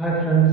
Hi friends,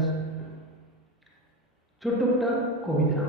ছোট্ট একটা কবিতা।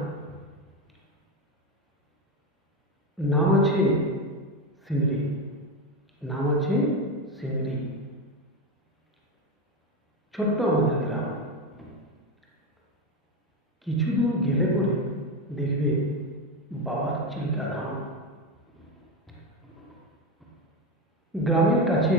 নাম আছে সিমরি, নাম আছে সিমরি। ছোট্ট আমাদের গ্রাম, কিছু দূর গেলে পরে দেখবে বাবার চিল্কা ধাম। গ্রামের কাছে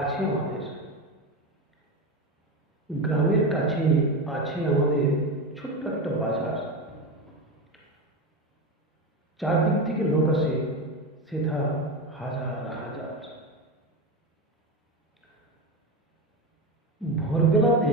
আছে আমাদের, গ্রামের কাছে আছে আমাদের ছোট্ট একটা বাজার। চারদিক থেকে লোক আসে, সেথা হাজার হাজার। ভোরবেলাতে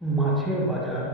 মাছের বাজার,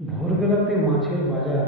ভোরবেলাতে মাছের বাজার,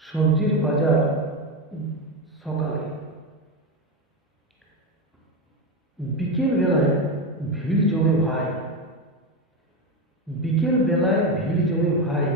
সবজির বাজার সকালে। বিকেল বেলায় ভিড় জমে ভাই, বিকেল বেলায় ভিড় জমে ভাই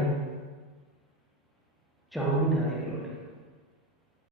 চাউমিন আর